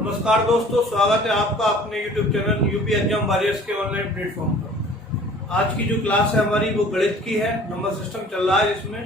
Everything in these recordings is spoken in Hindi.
नमस्कार दोस्तों, स्वागत है आपका अपने YouTube channel UP exam warriors के ऑनलाइन प्लेटफॉर्म पर। आज की जो क्लास है हमारी वो गणित की है। नंबर सिस्टम चल रहा है इसमें,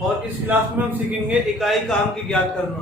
और इस क्लास में हम सीखेंगे इकाई काम की ज्ञात करना।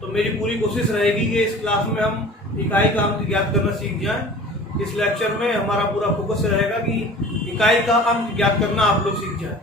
तो मेरी पूरी कोशिश रहेगी कि इस क्लास में हम इकाई काम की ज्ञात करना सीख जाएं। इस लेक्चर में हमारा पूरा फोकस रहेगा कि इकाई का अंक ज्ञात करना आप लोग सीख जाए।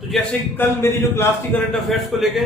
तो जैसे कल मेरी जो क्लास थी करंट अफेयर्स को लेके,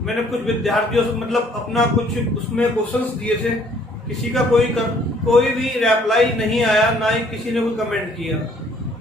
मैंने कुछ विद्यार्थियों से अपना कुछ उसमें क्वेश्चंस दिए थे। किसी का कोई भी रिप्लाई नहीं आया, ना ही किसी ने कोई कमेंट किया।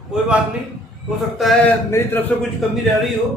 कोई बात नहीं, हो सकता है मेरी तरफ से कुछ कमी रह रही हो।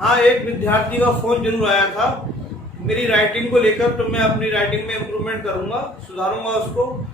हाँ, एक विद्यार्थी का फोन जरूर आया था मेरी राइटिंग को लेकर, तो मैं अपनी राइटिंग में इम्प्रूवमेंट करूंगा, सुधारूंगा उसको।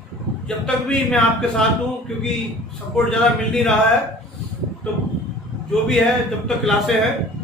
जब तक भी मैं आपके साथ हूँ, क्योंकि सपोर्ट ज़्यादा मिल नहीं रहा है, तो जो भी है जब तक क्लासें हैं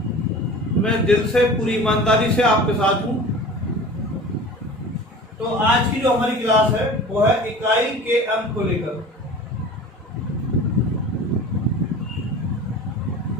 मैं दिल से पूरी ईमानदारी से आपके साथ हूं। तो आज की जो हमारी क्लास है वो है इकाई के अंक को लेकर।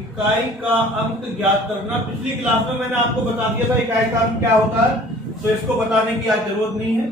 इकाई का अंक ज्ञात करना। पिछली क्लास में मैंने आपको बता दिया था इकाई का अंक क्या होता है, तो इसको बताने की आज जरूरत नहीं है।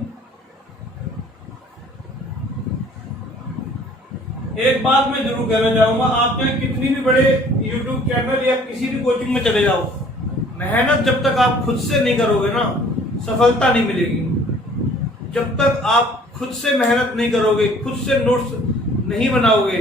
एक बात मैं जरूर कहना चाहूंगा, आप चाहे कितनी भी बड़े YouTube चैनल या किसी भी कोचिंग में चले जाओ, मेहनत जब तक आप खुद से नहीं करोगे ना, सफलता नहीं मिलेगी। जब तक आप खुद से मेहनत नहीं करोगे, खुद से नोट्स नहीं बनाओगे,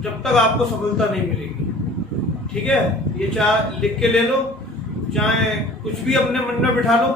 जब तक आपको सफलता नहीं मिलेगी। ठीक है, ये चाहे लिख के ले लो, चाहे कुछ भी अपने मन में बिठा लो।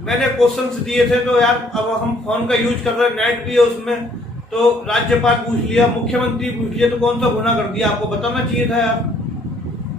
मैंने क्वेश्चंस दिए थे, तो यार अब हम फोन का यूज कर रहे हैं, नेट भी है उसमें, तो राज्यपाल पूछ लिया, मुख्यमंत्री पूछ लिया, तो कौन सा गुनाह कर दिया, आपको बताना चाहिए था यार।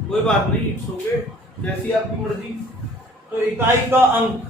कोई बात नहीं, इट्स ओके, जैसी आपकी मर्जी। तो इकाई का अंक,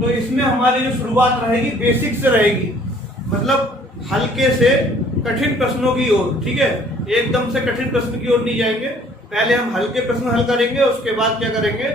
तो इसमें हमारी जो शुरुआत रहेगी बेसिक से रहेगी, मतलब हल्के से कठिन प्रश्नों की ओर। ठीक है, एकदम से कठिन प्रश्न की ओर नहीं जाएंगे। पहले हम हल्के प्रश्न हल करेंगे, उसके बाद क्या करेंगे,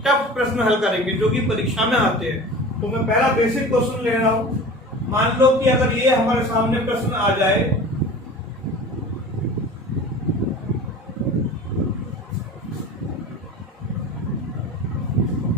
टफ प्रश्न हल करेंगे जो कि परीक्षा में आते हैं। तो मैं पहला बेसिक क्वेश्चन ले रहा हूं। मान लो कि अगर ये हमारे सामने प्रश्न आ जाए,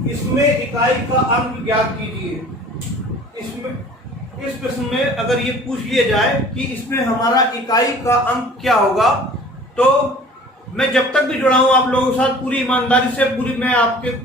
इसमें इकाई का अंक ज्ञात कीजिए। इस प्रश्न में अगर ये पूछ लिया जाए कि इसमें हमारा इकाई का अंक क्या होगा, तो मैं जब तक भी जुड़ा हूं आप लोगों के साथ पूरी ईमानदारी से,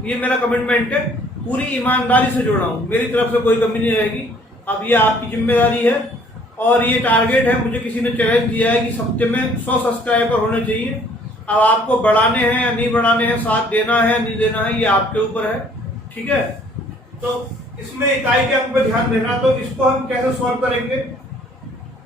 ये मेरा कमिटमेंट है, पूरी ईमानदारी से जुड़ा हूं, मेरी तरफ से कोई कमी नहीं रहेगी। अब ये आपकी जिम्मेदारी है, और ये टारगेट है, मुझे किसी ने चैलेंज दिया है कि हफ्ते में 100 सब्सक्राइबर होने चाहिए। अब आपको बढ़ाने हैं या नहीं बढ़ाने हैं, साथ देना है नहीं देना है, ये आपके ऊपर है। ठीक है, तो इसमें इकाई के अंक पे ध्यान देना। तो इसको हम कैसे सॉल्व करेंगे,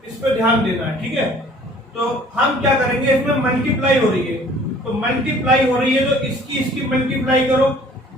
इस पे ध्यान देना है। ठीक है, तो हम क्या करेंगे, इसमें मल्टीप्लाई हो रही है, तो मल्टीप्लाई हो रही है, तो इसकी मल्टीप्लाई करो,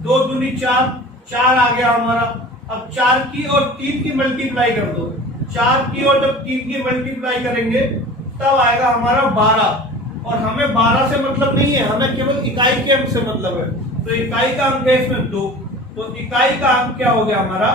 2 दूनी 4, 4 आ गया हमारा। अब 4 की और 3 की मल्टीप्लाई कर दो। 4 की और जब 3 की मल्टीप्लाई करेंगे तब आएगा हमारा 12। और हमें 12 से मतलब नहीं है, हमें केवल इकाई के अंक से मतलब है। तो इकाई का अंक है इसमें 2। तो इकाई का अंक क्या हो गया हमारा,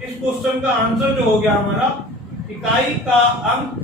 इस क्वेश्चन का आंसर जो हो गया हमारा, इकाई का अंक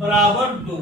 बराबर 2।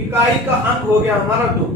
इकाई का अंक हो गया हमारा 2।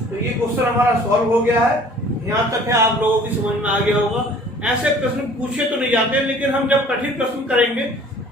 तो ये क्वेश्चन हमारा सॉल्व हो गया है। यहां तक है, आप लोगों की समझ में आ गया होगा। ऐसे प्रश्न पूछे तो नहीं जाते, लेकिन हम जब कठिन प्रश्न करेंगे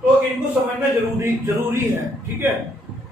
तो इनको समझना जरूरी है। ठीक है,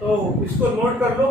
तो इसको नोट कर लो।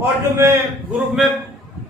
और जो मैं ग्रुप में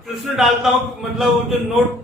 प्रश्न डालता हूँ, मतलब जो नोट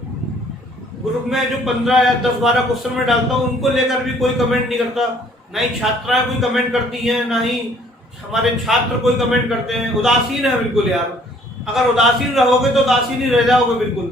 ग्रुप में जो 15 या 10-12 क्वेश्चन में डालता हूँ, उनको लेकर भी कोई कमेंट नहीं करता। ना ही छात्राएं कोई कमेंट करती हैं, ना ही हमारे छात्र कोई कमेंट करते हैं। उदासीन है बिल्कुल यार। अगर उदासीन रहोगे तो उदासीन ही रह जाओगे बिल्कुल।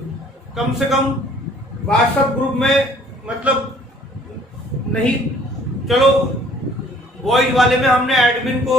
कम से कम व्हाट्सएप ग्रुप में मतलब नहीं, चलो वॉइस वाले में हमने एडमिन को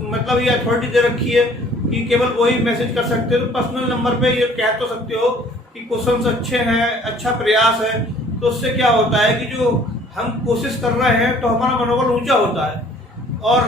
मतलब ये अथॉरिटी दे रखी है कि केवल वही मैसेज कर सकते हो। तो पर्सनल नंबर पे ये कह तो सकते हो कि क्वेश्चंस अच्छे हैं, अच्छा प्रयास है। तो उससे क्या होता है कि जो हम कोशिश कर रहे हैं तो हमारा मनोबल ऊंचा होता है। और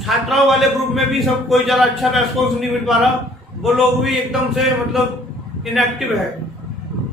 छात्राओं वाले ग्रुप में भी सब कोई ज़्यादा अच्छा रेस्पॉन्स नहीं मिल पा रहा, वो लोग भी एकदम से मतलब इनएक्टिव है।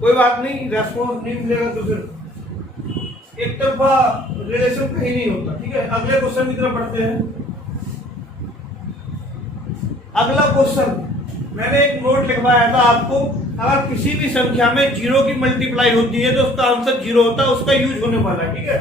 कोई बात नहीं, रेस्पॉन्स नहीं मिलेगा तो फिर एक तरफा रिलेशन कहीं नहीं होता। ठीक है, अगले क्वेश्चन की तरफ बढ़ते हैं। अगला क्वेश्चन मैंने एक नोट लिखवाया था आपको अगर किसी भी संख्या में जीरो की मल्टीप्लाई होती है तो उसका आंसर जीरो होता है, उसका यूज होने वाला है। ठीक है,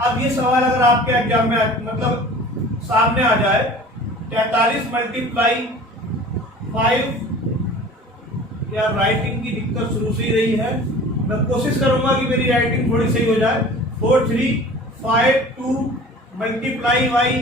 अब ये सवाल अगर आपके एग्जाम में मतलब सामने आ जाए, 43 मल्टीप्लाई 5, या राइटिंग की दिक्कत शुरू से ही रही है, मैं कोशिश करूंगा कि मेरी राइटिंग थोड़ी सही हो जाए। 4352 मल्टीप्लाई बाई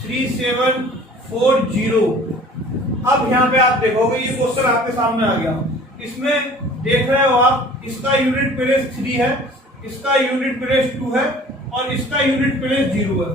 3740। अब यहाँ पे आप देखोगे ये क्वेश्चन आपके सामने आ गया। इसमें देख रहे हो आप, इसका यूनिट प्लेस 3 है, इसका यूनिट प्लेस 2 है और इसका यूनिट प्लेस 0 है।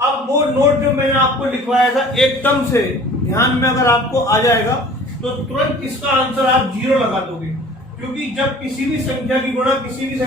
अब वो नोट जो मैंने आपको लिखवाया था एकदम से ध्यान में अगर आपको आ जाएगा तो तुरंत इसका आंसर आप 0 लगा दोगे, क्योंकि जब किसी भी संख्या की गुणा किसी भी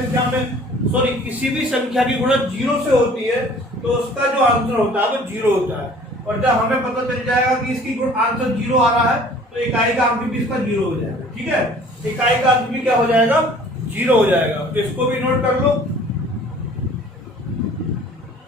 संख्या की गुणा 0 से होती है तो उसका जो आंसर होता है वो 0 होता है। और जब हमें पता चल जाएगा कि इसकी आंसर 0 आ रहा है तो इकाई का अंक भी इसका 0 हो जाएगा। ठीक है, इकाई का अंक भी क्या हो जाएगा, 0 हो जाएगा। तो इसको भी नोट कर लो।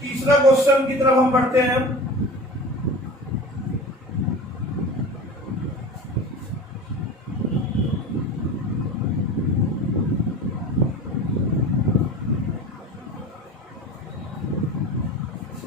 तीसरा क्वेश्चन की तरफ हम बढ़ते हैं।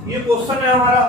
ये क्वेश्चन है हमारा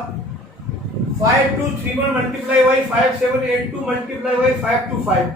5231 मल्टीप्लाई बाई 5782 मल्टीप्लाई बाई 525।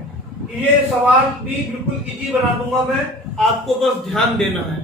ये सवाल भी बिल्कुल इजी बना दूंगा मैं, आपको बस ध्यान देना है।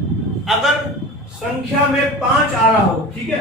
अगर संख्या में 5 आ रहा हो, ठीक है,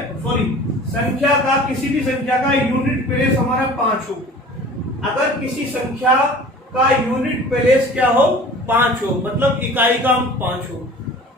संख्या का किसी भी संख्या का यूनिट प्लेस हमारा 5 हो, अगर किसी संख्या का यूनिट प्लेस क्या हो, 5 हो, मतलब इकाई का अंक 5 हो,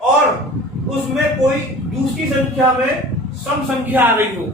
और उसमें कोई दूसरी संख्या में सम संख्या आ रही हो,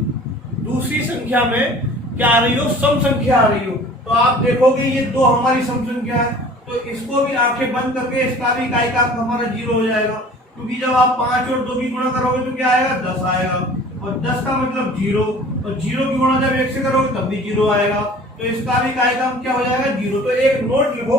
दूसरी संख्या में क्या आ रही हो, सम संख्या आ रही हो, तो आप देखोगे ये 2 हमारी सम संख्या है, तो इसको भी आंखें बंद करके इसका भी इकाई का अंक हमारा 0 हो जाएगा, क्योंकि जब आप 5 और 2 की गुणा करोगे तो क्या आएगा, 10 आएगा, और 10 का मतलब 0, और 0 की गुणा जब 1 से करोगे तब भी 0 आएगा, तो इसका भी इकाई का अंक क्या हो जाएगा, 0। तो एक नोट लिखो,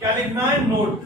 क्या लिखना है, नोट।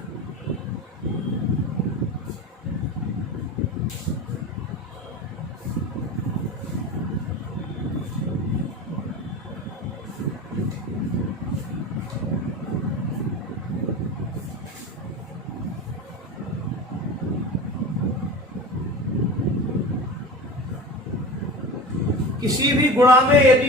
किसी भी गुणा में यदि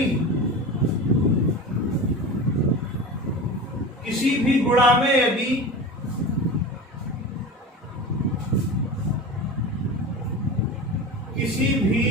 किसी भी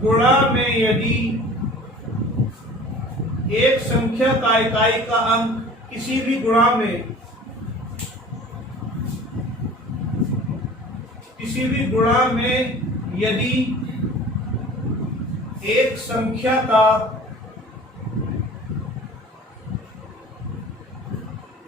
गुणा में यदि एक संख्या का इकाई का अंक किसी भी गुणा में यदि एक संख्या का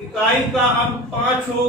इकाई का अंक 5 हो,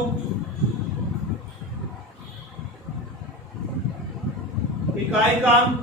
इकाई का अंक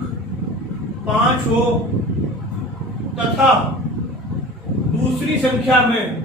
5 हो, तथा दूसरी संख्या में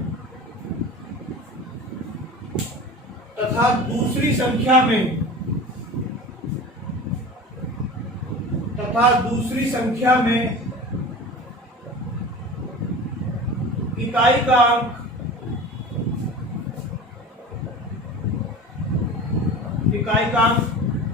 इकाई का अंक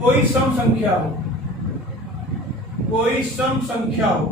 कोई सम संख्या हो,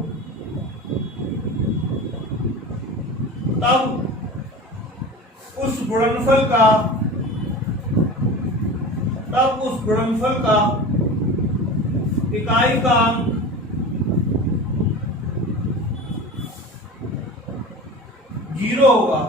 तब उस गुणनफल का इकाई का अंक जीरो होगा,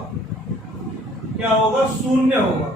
क्या होगा, 0 होगा।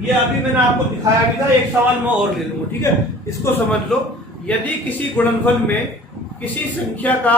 ये अभी मैंने आपको दिखाया भी था, एक सवाल मैं और ले लूंगा, ठीक है, इसको समझ लो। यदि किसी गुणनफल में किसी संख्या का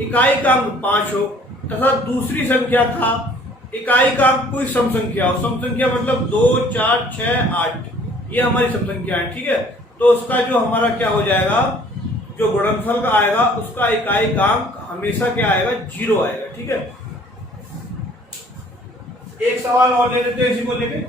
इकाई का अंक 5 हो तथा दूसरी संख्या का इकाई का अंक कोई सम संख्या हो, सम संख्या मतलब 2, 4, 6, 8, ये हमारी सम संख्या है, ठीक है, तो उसका जो हमारा क्या हो जाएगा, जो गुणनफल का आएगा उसका इकाई का अंक हमेशा क्या आएगा, 0 आएगा। ठीक है, एक सवाल और ले लेते हैं इसी को लेके।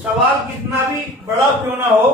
सवाल कितना भी बड़ा क्यों ना हो,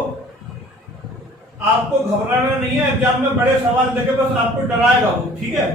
आपको घबराना नहीं है, एग्जाम में बड़े सवाल देखे बस आपको डराएगा वो, ठीक है।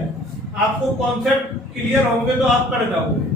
आपको कॉन्सेप्ट क्लियर होंगे तो आप कर जाओगे।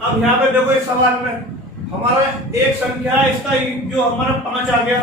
अब यहाँ पे देखो इस सवाल में हमारा एक संख्या है, इसका जो हमारा 5 आ गया,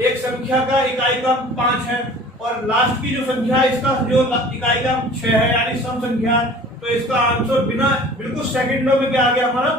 एक संख्या का इकाई का 5 है, और लास्ट की जो संख्या है इसका जो इकाई का 6 है, यानी सम संख्या है। तो इसका आंसर बिना बिल्कुल सेकंडों में क्या आ गया हमारा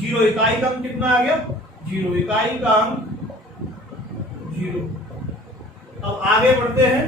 0। इकाई का कितना आ गया 0, इकाई का 0। अब आगे बढ़ते हैं,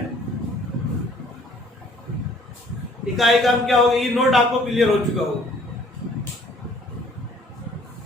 इकाई का क्या होगा, ये नोट आपको क्लियर हो चुका होगा।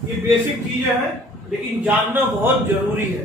ये बेसिक चीजें हैं लेकिन जानना बहुत जरूरी है।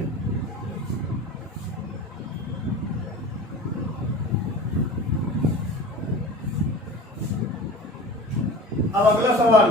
अब अगला सवाल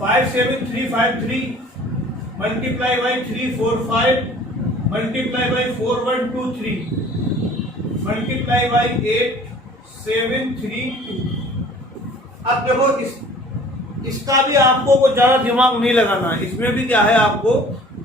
57353 multiply by 345 multiply by 4123 multiply by 8732। अब देखो इसका भी आपको को ज्यादा दिमाग नहीं लगाना है, इसमें भी क्या है आपको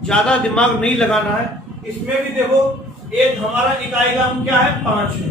ज्यादा दिमाग नहीं लगाना है। इसमें भी देखो एक हमारा इकाई का अंक क्या है 5 है,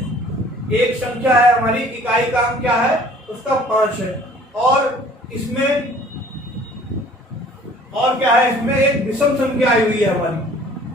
एक संख्या है हमारी इकाई का अंक क्या है उसका 5 है, और इसमें और क्या है, इसमें एक विषम संख्या आई हुई है हमारी,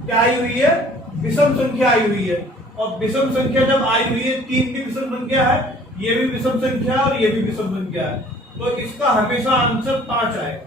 क्या आई हुई है विषम संख्या आई हुई है। और विषम संख्या जब आई हुई है, 3 भी विषम संख्या है, ये भी विषम संख्या है और ये भी विषम संख्या है, तो इसका हमेशा आंसर 5 आएगा।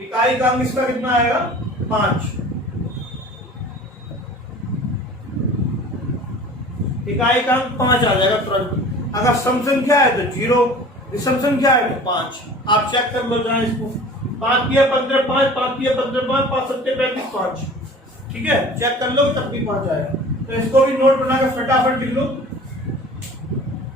इकाई का अंक इसका कितना आएगा 5, इकाई का अंक 5 आ जाएगा तुरंत। अगर सम संख्या है तो 0, विषम संख्या है तो 5। आप चेक कर लो जरा इसको, 5 किया 15 5, 5 किया 15 5, 5 7 35 5, ठीक है, चेक कर लो तब भी 5 आएगा। तो इसको भी नोट बना के फटाफट लिख लो।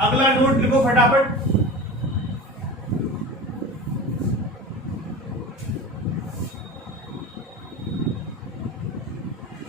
अगला नोट लिखो फटाफट,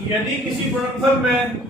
यदि किसी गुणनफल में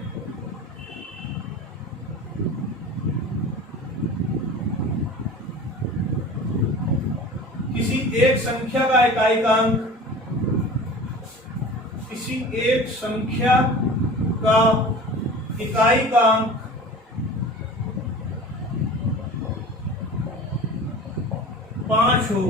किसी एक संख्या का इकाई का अंक किसी एक संख्या का इकाई का अंक 5 हो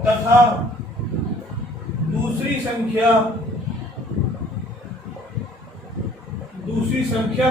तथा दूसरी संख्या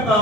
का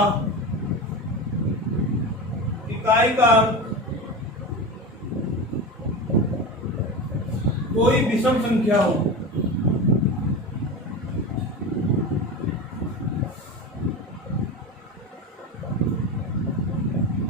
इकाई का अंक कोई विषम संख्या हो,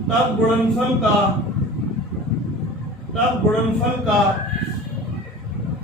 तब गुणनफल का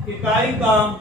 इकाई का अंक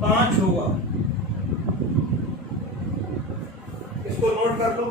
5 होगा। इसको नोट कर लो।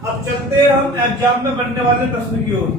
अब चलते हैं हम एग्जाम में बनने वाले प्रश्न की ओर।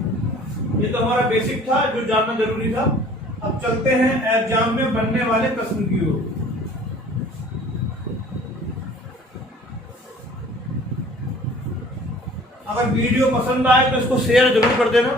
ये तो हमारा बेसिक था जो जानना जरूरी था। अब चलते हैं एग्जाम में बनने वाले प्रश्न की ओर। अगर वीडियो पसंद आए तो इसको शेयर जरूर कर देना।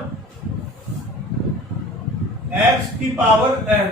x की पावर n,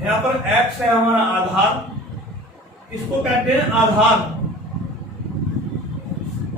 यहां पर x है हमारा आधार, इसको कहते हैं आधार,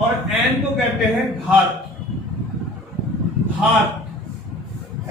और n को कहते हैं घात।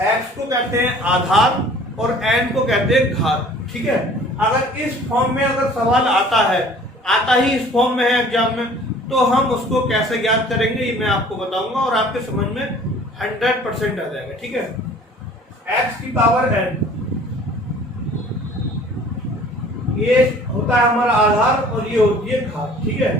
x को कहते हैं आधार और n को कहते हैं घात, ठीक है। अगर इस फॉर्म में अगर सवाल आता ही इस फॉर्म में है एग्जाम में, तो हम उसको कैसे ज्ञात करेंगे ये मैं आपको बताऊंगा और आपके समझ में 100% आ जाएगा, ठीक है। x की पावर n, ये होता है हमारा आधार और ये होती है घात, ठीक है।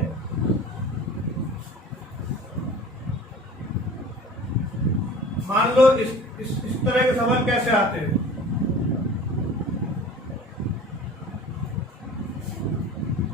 मान लो इस तरह के सवाल कैसे आते हैं।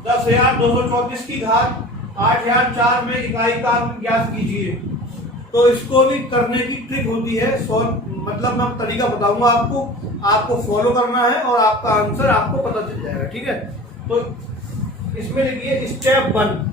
10,234 की घात 8004 में इकाई का अंक ज्ञात कीजिए। तो इसको भी करने की ट्रिक होती है, मतलब मैं तरीका बताऊंगा आपको फॉलो करना है और आपका आंसर आपको पता चल जाएगा। ठीक है, तो इसमें लिखिए स्टेप 1।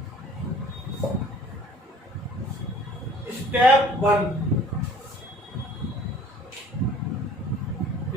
स्टेप 1,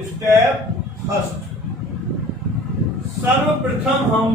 स्टेप फर्स्ट, सर्वप्रथम हम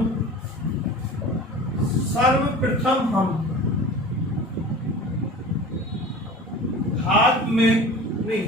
घात में नहीं,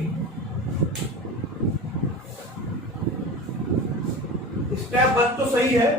स्टेप 1 तो सही है।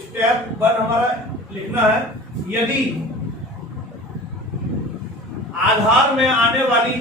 स्टेप 1 हमारा लिखना है, यदि आधार में आने वाली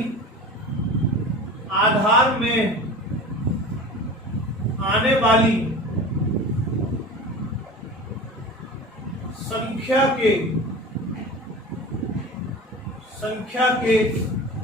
संख्या के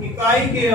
इकाई के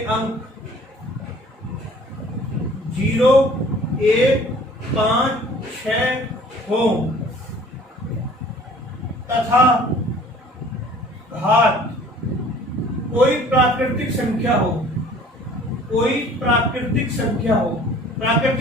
अंक 0, 1, 5, 6 हो तथा घात कोई प्राकृतिक संख्या हो। प्राकृतिक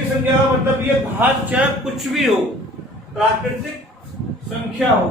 संख्या का मतलब ये घात चाहे कुछ भी हो, प्राकृतिक संख्या हो,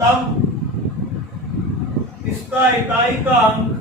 तब इसका इकाई का अंक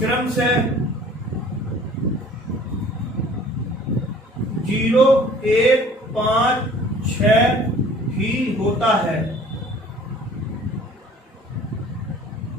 क्रम से 0, 1, 5, 6 ही होता है।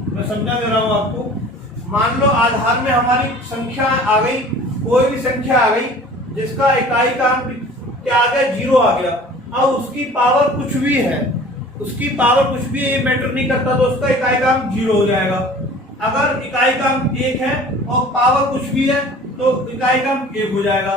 मैं समझा दे रहा हूं आपको। मान लो आधार में हमारी संख्या आ गई, कोई भी संख्या आ गई जिसका इकाई का अंक क्या आ गया, 0 आ गया। अब उसकी पावर कुछ भी है, ये मैटर नहीं करता, तो उसका इकाई का अंक 0 हो जाएगा। अगर इकाई का अंक 1 है और पावर कुछ भी है तो इकाई का अंक 1 हो जाएगा।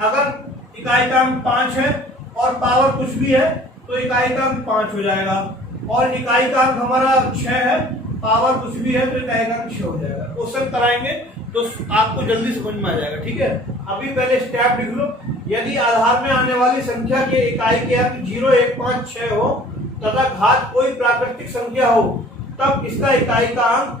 अगर इकाई का अंक 5 है और पावर कुछ भी है तो इकाई का अंक 5 हो जाएगा। और इकाई का अंक हमारा 6 है, पावर कुछ भी है तो इकाई का अंक 6 हो जाएगा। क्वेश्चन कराएंगे तो आपको जल्दी समझ में आ जाएगा। ठीक है, अभी पहले स्टेप लिख लो। यदि आधार में आने वाली संख्या के इकाई के अंक 0, 1, 5, 6 हो तथा घात कोई प्राकृतिक संख्या हो, तब इसका इकाई का अंक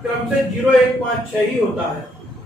क्रम से 0, 1, 5, 6 ही होता है।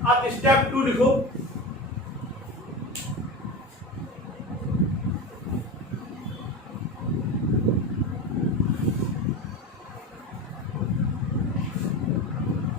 अब स्टेप 2 लिखो।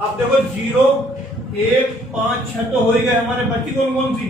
अब देखो 0, 1, 5, 6 तो हो ही गए हमारे। बची कौन सी?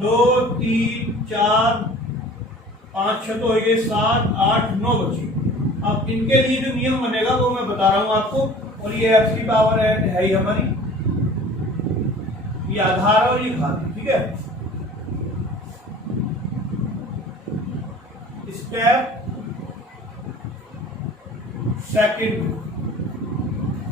2, 3, 4, 5, 6 तो हो गए, 7, 8, 9 बची। अब इनके लिए जो नियम बनेगा वो मैं बता रहा हूं आपको। और ये x की पावर है ही हमारी, ये आधार और ये घात। ठीक है, स्टेप सेकंड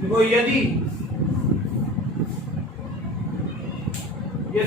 देखो, यदि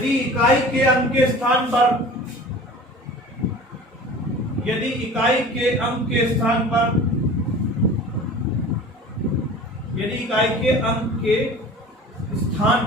इकाई के अंक के स्थान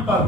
पर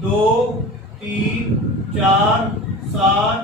दो, 3, 4, 7,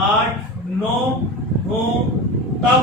8, 9 हो, तब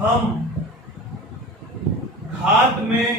हम घात में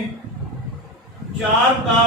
4 का,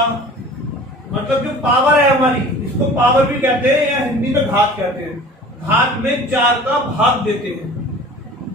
मतलब जो पावर है हमारी, इसको पावर भी कहते हैं या हिंदी में घात कहते हैं, घात में 4 का भाग देते हैं,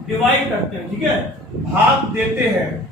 डिवाइड करते हैं। ठीक है, भाग देते हैं।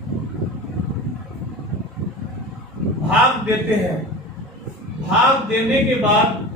भाग देने के बाद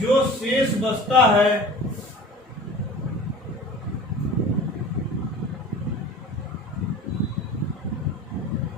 जो शेष बचता है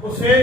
उसे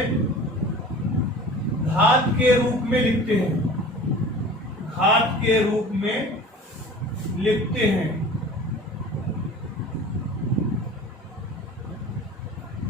घात के रूप में लिखते हैं। घात के रूप में लिखते हैं।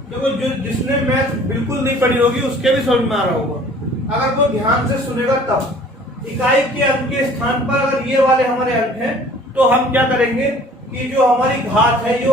देखो जो जिसने मैथ बिल्कुल नहीं पढ़ी होगी उसके भी समझ में आ रहा होगा, अगर वो ध्यान से सुनेगा तब। इकाई के अंक के स्थान पर अगर ये वाले हमारे अंक हैं तो हम क्या करेंगे कि जो हमारी घात है, ये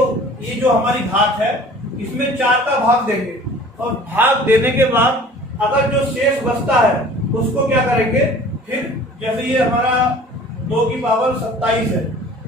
जो हमारी घात है इसमें 4 का भाग देंगे, और भाग देने के बाद अगर जो शेष बचता है उसको क्या करेंगे, फिर जैसे ये हमारा 2 की पावर 27 है,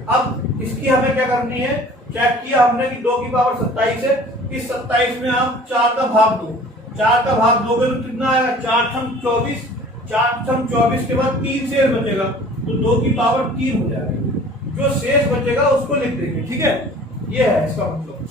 अब इसकी हमें क्या करनी है, चेक किया हमने कि 2 की पावर 27 है, इस 27 में आप 4 का भाग दो, 4 का भाग दोगे तो कितना आएगा, 4 छम 24, 4 छम 24 के बाद 3 शेष बचेगा तो 2 की पावर 3 हो जाएगा, जो शेष बचेगा उसको लिख देंगे। ठीक है, ये है इसका मतलब।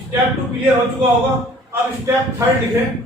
स्टेप 2 क्लियर हो चुका होगा। अब स्टेप 3 लिखें।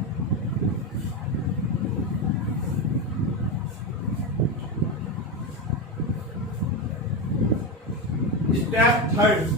स्टेप 3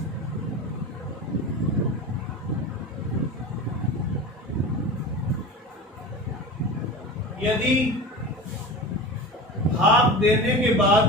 यदि भाग देने के बाद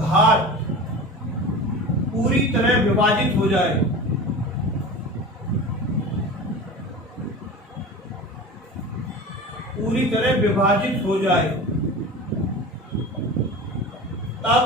घात पूरी तरह विभाजित हो जाए, पूरी तरह विभाजित हो जाए, तब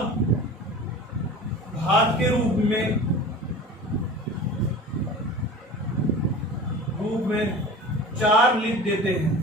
घात के रूप में 4 लिख देते हैं।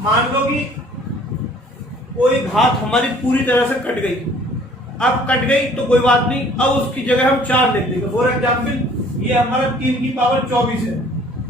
मान लो कि कोई घात हमारी पूरी तरह से कट गई, अब कट गई तो कोई बात नहीं, अब उसकी जगह हम 4 लिख देंगे। फॉर एग्जाम्पल ये हमारा 3 की पावर 24 है,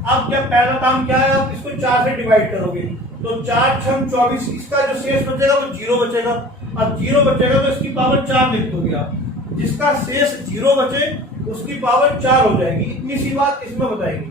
अब क्या पहला काम क्या है, आप इसको 4 से डिवाइड करोगे तो 4 छम 24, इसका जो शेष बचेगा वो 0 बचेगा, अब 0 बचेगा तो इसकी पावर 4 लिख दोगे आप, जिसका शेष 0 बचे उसकी पावर 4 हो जाएगी। इतनी सी बात इसमें बताएगी।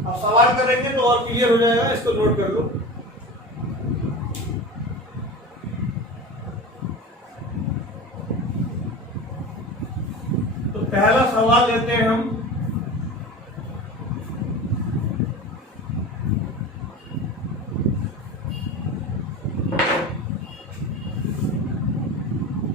अब सवाल करेंगे तो और क्लियर हो जाएगा, इसको नोट कर लो। तो पहला सवाल लेते हैं हम।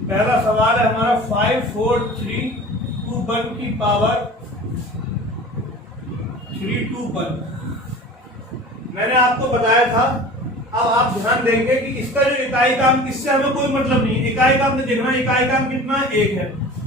पहला सवाल है हमारा 54321 की पावर 321। मैंने आपको बताया था, अब आप ध्यान देंगे कि इसका जो इकाई काम, इससे हमें कोई मतलब नहीं, इकाई काम में देखना, इकाई काम कितना है, 1 है।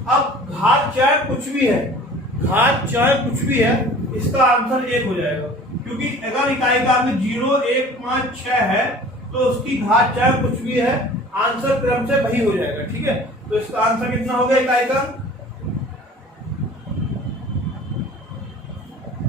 अब घात चाहे कुछ भी है, घात चाहे कुछ भी है, इसका आंसर 1 हो जाएगा, क्योंकि अगर इकाई काम में 0 1 5 6 है तो उसकी घात चाहे कुछ भी है, आंसर क्रम से वही हो जाएगा। ठीक है, तो इसका आंसर कितना हो गया, इकाई काम,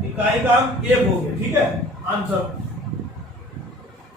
इकाई काम 1 हो गया। ठीक है, आंसर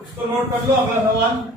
इसको नोट कर लो। अगला सवाल,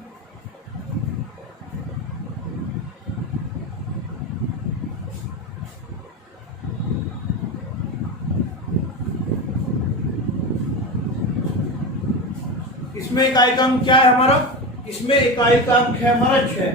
इसमें इकाई काम क्या है हमारा, इसमें इकाई काम है हमारा 6।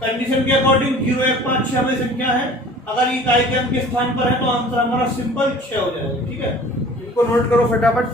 कंडीशन के अकॉर्डिंग 0 1 5 6 हमारी संख्या है, अगर इकाई के अंक के स्थान पर है तो आंसर हमारा सिंपल 6 हो जाएगा। ठीक है, इनको नोट करो फटाफट।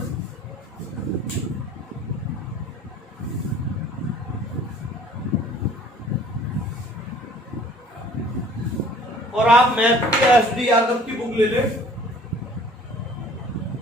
और आप मैथ के SD यादव की बुक ले ले,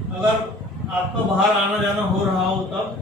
अगर आपका बाहर आना जाना हो रहा हो तब।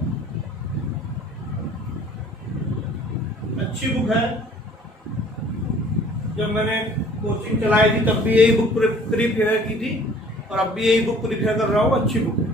अच्छी बुक है, जब मैंने कोचिंग चलाई थी तब भी यही बुक प्रिपेयर की थी, और अब भी यही बुक प्रिपेयर कर रहा हूँ, अच्छी बुक है।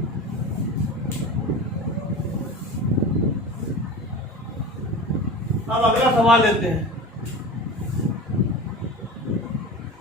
अब अगला सवाल लेते हैं।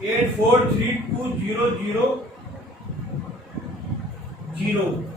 843200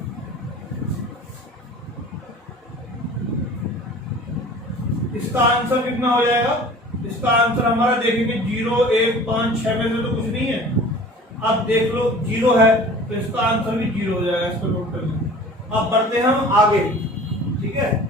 इसका आंसर कितना हो जाएगा, इसका आंसर हमारा देखेंगे 0 1 5 6 में से तो कुछ नहीं है। अब देख लो 0 है तो इसका आंसर भी 0 हो जाएगा, इसको नोट कर लें। अब बढ़ते हैं हम आगे। ठीक है,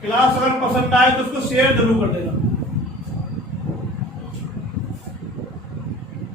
क्लास अगर पसंद आए तो उसको शेयर जरूर कर देना।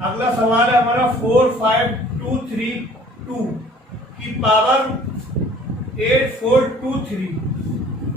अगला सवाल है हमारा 45232 की पावर 8423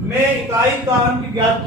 में इकाई का अंक ज्ञात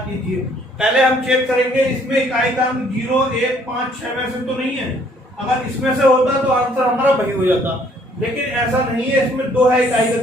कीजिए। पहले हम चेक करेंगे इसमें इकाई का अंक 0, 1, 5, 6 में से तो नहीं है। अगर इसमें से होता तो आंसर हमारा वही हो जाता, लेकिन ऐसा नहीं है। इसमें 2 है इकाई का।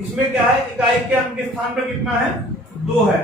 इसमें क्या है, इकाई के अंक के स्थान पर कितना है, 2 है।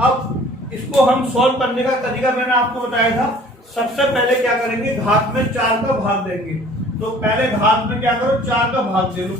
अब इसको हम सॉल्व करने का तरीका मैंने आपको बताया था। सबसे पहले क्या करेंगे, घात में 4 का भाग देंगे। तो पहले घात में क्या करो, 4 का भाग दे लो।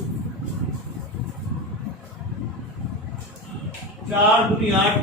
4 दूनी 8,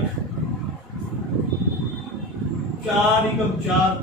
4 एकम 4,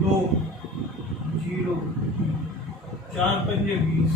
2 0, 4 पंजे 20।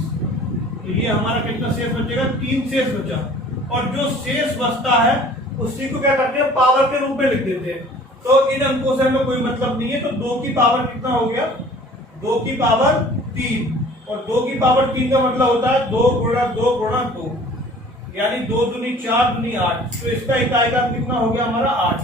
तो ये हमारा कितना शेष बचेगा, 3 शेष बचा। और जो शेष बचता है उसी को क्या करते हैं, पावर के रूप में लिख देते हैं। तो इन अंकों से हमें कोई मतलब नहीं है। तो 2 की पावर कितना हो गया, 2 की पावर 3। और 2 की पावर 3 का मतलब होता है 2 गुणा 2 गुणा 2, यानी 2 दूनी 4 दूनी 8। तो इसका इकाई का कितना हो गया हमारा 8।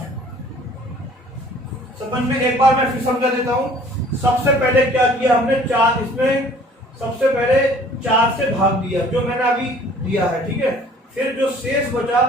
समझ में, एक बार मैं फिर समझा देता हूं। सबसे पहले क्या किया हमने, 4, इसमें सबसे पहले 4 से भाग दिया, जो मैंने अभी दिया है, ठीक है। फिर जो शेष बचा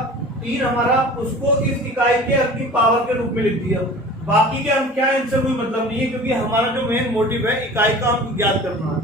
3 हमारा, उसको इस इकाई के अंक की पावर के रूप में लिख दिया। बाकी के अंक क्या है, इनसे कोई मतलब नहीं है, क्योंकि हमारा जो मेन मोटिव है इकाई का अंक ज्ञात करना है।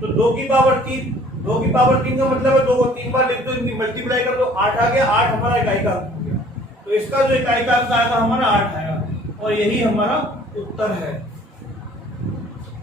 तो 2 की पावर 3, 2 की पावर 3 का मतलब है 2 को 3 बार लिख दो, इनकी मल्टीप्लाई कर दो, 8 आ गया। 8 हमारा इकाई का अंक हो गया। तो इसका जो इकाई का अंक आएगा हमारा 8 आएगा, और यही हमारा उत्तर है।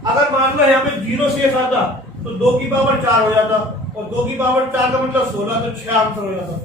अगर मान लो यहाँ पे 0 शेष आता तो 2 की पावर 4 हो जाता, और 2 की पावर 4 का मतलब 16, तो 6 आंसर हो जाता।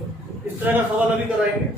इस तरह का सवाल अभी कराएंगे।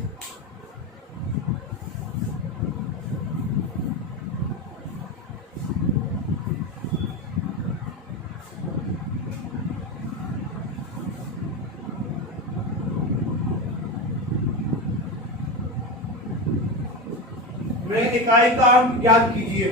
में इकाई का अंक ज्ञात कीजिए।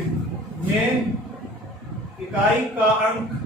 में इकाई का अंक,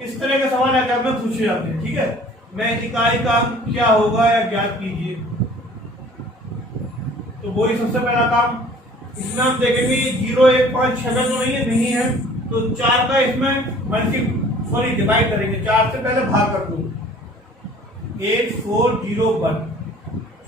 इस तरह के सवाल एग्जाम में पूछे जाते हैं, ठीक है। में इकाई का अंक क्या होगा या ज्ञात कीजिए। तो वही सबसे पहला काम। इसमें हम देखेंगे 0, 1, 5, 6 तो नहीं है। तो 4 का इसमें डिवाइड करेंगे। 4 से पहले भाग कर दो, 8401,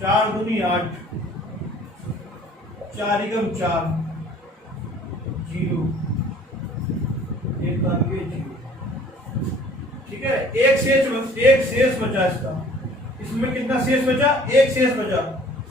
4 दूनी 8, 4 एकम 4, 0, 1 0। ठीक है, एक शेष बचा इसका। इसमें कितना शेष बचा, 1 शेष बचा।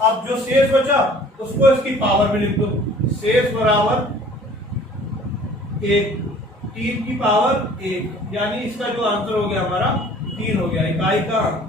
अब जो शेष बचा उसको इसकी पावर में लिख दो। शेष बराबर 1, 3 की पावर 1, यानी इसका जो आंसर हो गया हमारा 3 हो गया इकाई का अंक।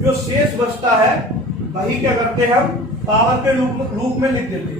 जो शेष बचता है वही क्या करते हैं, हम पावर के रूप में लिख देते हैं।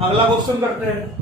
अगला क्वेश्चन करते हैं।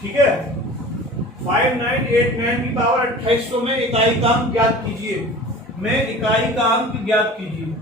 ठीक है, 5989 की पावर 2800 में इकाई का अंक ज्ञात कीजिए। में इकाई का अंक ज्ञात कीजिए।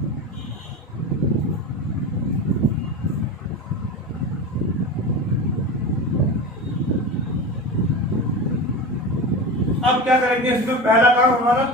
अब क्या करेंगे, इसमें पहला काम हमारा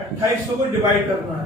2800 को डिवाइड करना है।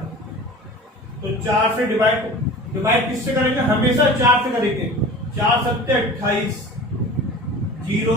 तो 4 से डिवाइड किससे करेंगे, हमेशा 4 से करेंगे। 4 सत्ते 28, 0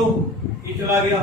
ये चला गया,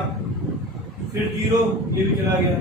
फिर 0 ये भी चला गया,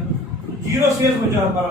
0 शेष बचा हमारा।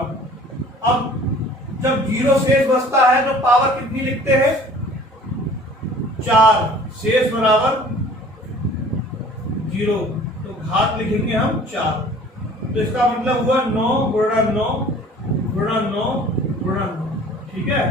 अब जब 0 शेष बचता है तो पावर कितनी लिखते हैं, 4, शेष बराबर 0, तो घात लिखेंगे हम 4। तो इसका मतलब हुआ 9 गुणा 9 गुणा 9 गुणा 9। ठीक है,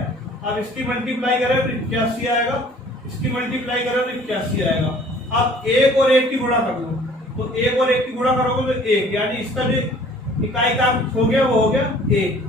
अब इसकी मल्टीप्लाई करें तो 81 आएगा, इसकी मल्टीप्लाई करें तो 81 आएगा। अब 1 और 1 की गुणा कर लो, तो एक और एक की गुणा करोगे तो एक, यानी इसका जो इकाई का अंक हो गया वो हो गया एक।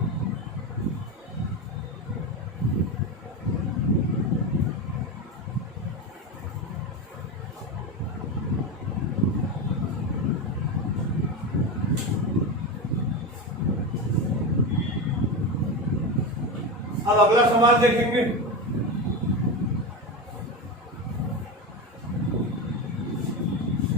अब अगला सवाल देखेंगे।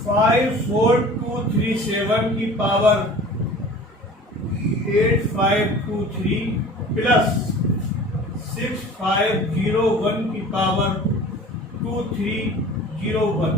Five four two three seven की पावर 8523 प्लस 6501 की पावर 2301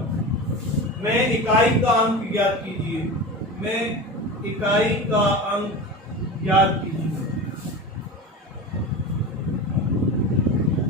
में इकाई का अंक ज्ञात कीजिए। में इकाई का अंक ज्ञात कीजिए।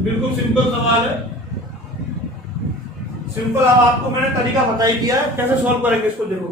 बिल्कुल सिंपल सवाल है, सिंपल। अब आपको मैंने तरीका बता ही दिया है कैसे सॉल्व करेंगे इसको। देखो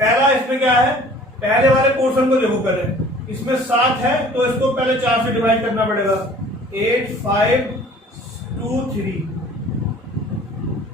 पहला इसमें क्या है, पहले वाले पोर्शन को देखो पहले। इसमें 7 है तो इसको पहले 4 से डिवाइड करना पड़ेगा। 8 5 2 3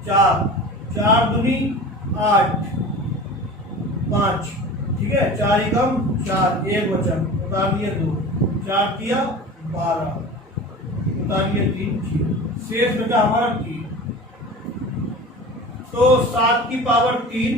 4 4 दूनी 8 5, ठीक है। 4 एकम 4, 1 बचा, उतार दिए 2, 4 किया 12, उतार दिए 3 0, शेष बचा हमारा 3। तो 7 की पावर 3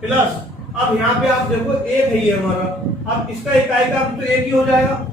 प्लस, अब यहाँ पे आप देखो एक है ये हमारा, अब इसका इकाई का अंक तो एक ही हो जाएगा।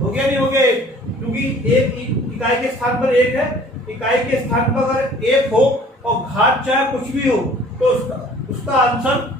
हो गया नहीं हो गया एक, क्योंकि एक इकाई के स्थान पर एक है। इकाई के स्थान पर अगर एक हो और घात चाहे कुछ भी हो तो उसका आंसर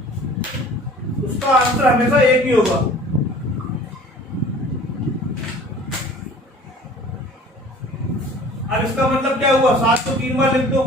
हमेशा एक ही होगा। अब इसका मतलब क्या हुआ, 7 को 3 बार लिख दो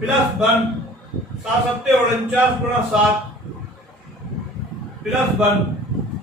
प्लस 1, 7 सत्ते 49 गुणा 7 प्लस 1।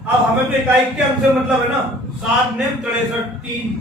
अब हमें तो इकाई के अंक से मतलब है ना, 7 ने 63 3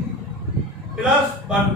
प्लस 1।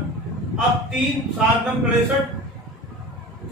अब 3 7 नम 63,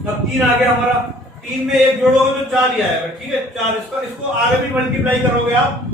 अब 3 आ गया हमारा। 3 में 1 जोड़ोगे तो 4 ही आएगा, ठीक है 4। इसको आगे भी मल्टीप्लाई करोगे आप,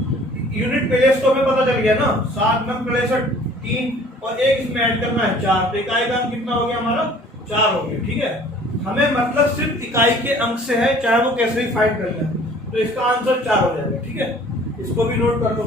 यूनिट प्लेस तो हमें पता चल गया ना। 7 नम 63 3 और 1 इसमें ऐड करना है 4, तो इकाई का अंक कितना हो गया हमारा 4 हो गया, ठीक है। हमें मतलब सिर्फ इकाई के अंक से है, चाहे वो कैसे भी फाइंड कर लें, तो इसका आंसर 4 हो जाएगा, ठीक है। इसको भी नोट कर लो।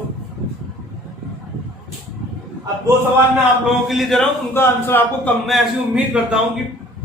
अब 2 सवाल मैं आप लोगों के लिए दे रहा हूं, उनका आंसर आपको कम, मैं ऐसी उम्मीद करता हूं कि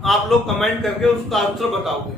आप लोग कमेंट करके उसका आंसर बताओगे।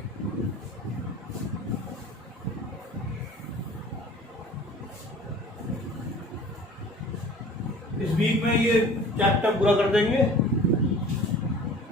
इस वीक में ये चैप्टर पूरा कर देंगे।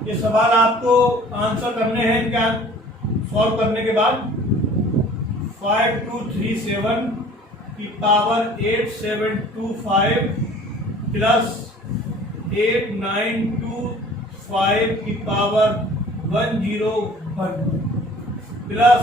ये सवाल आपको आंसर करने हैं क्या, सॉल्व करने के बाद 5237 की पावर 8725 प्लस 8925 की पावर 101 प्लस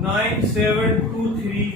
9723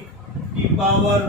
की पावर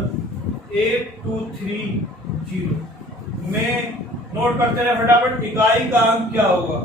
8230 में नोट करते रहे फटाफट। इकाई का अंक क्या होगा।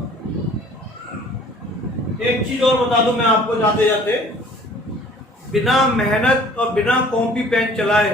एक चीज और बता दूं मैं आपको जाते जाते, बिना मेहनत और बिना कॉपी पेन चलाए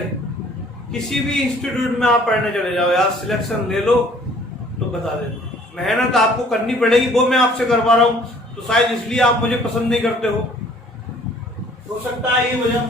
किसी भी इंस्टीट्यूट में आप पढ़ने चले जाओ यार, सिलेक्शन ले लो तो बता देना। मेहनत आपको करनी पड़ेगी, वो मैं आपसे करवा रहा हूं, तो शायद इसलिए आप मुझे पसंद नहीं करते हो सकता है ये वजह।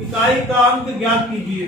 इकाई का अंक ज्ञात कीजिए।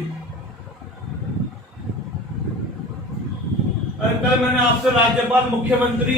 कल मैंने आपसे राज्यपाल, मुख्यमंत्री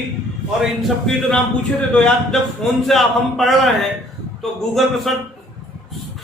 और इन सब के तो नाम पूछे थे, तो यार जब फोन से आप हम पढ़ रहे हैं तो गूगल पे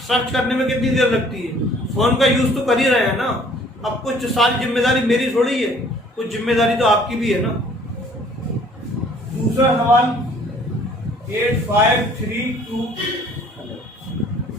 सर्च करने में कितनी देर लगती है। फोन का यूज तो कर ही रहे हैं ना। अब कुछ सारी जिम्मेदारी मेरी थोड़ी है, कुछ जिम्मेदारी तो आपकी भी है ना। दूसरा सवाल 8532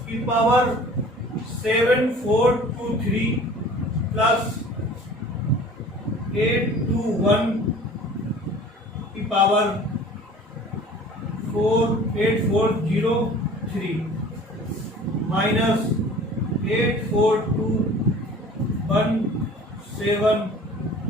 की पावर 7423 प्लस 821 की पावर 8403 माइनस 8421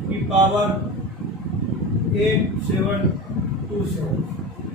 की पावर 8727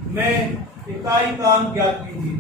में इकाई का अंक ज्ञात कीजिए।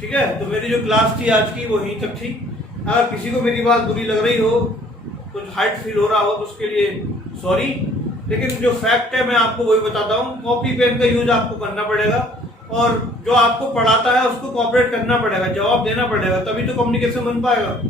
ठीक ठीक है, तो मेरी जो क्लास थी आज की वो यहीं तक थी। अगर किसी को मेरी बात बुरी लग रही हो, कुछ हार्ट फील हो रहा हो, तो उसके लिए सॉरी, लेकिन जो फैक्ट है मैं आपको वही बताता हूँ। कॉपी पेन का यूज आपको करना पड़ेगा और जो आपको पढ़ाता है उसको कोऑपरेट करना पड़ेगा, जवाब देना पड़ेगा, तभी तो कम्युनिकेशन बन पाएगा।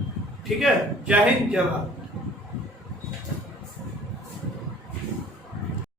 ठीक है, जय हिंद, जय भारत।